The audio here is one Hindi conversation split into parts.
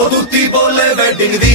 ओ दूती बोले वेडिंग दी,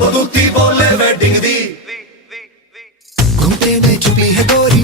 ओ दूती बोले वेडिंग दी। घूमते में छुपी है गोरी,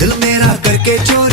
दिल मेरा करके चोरी।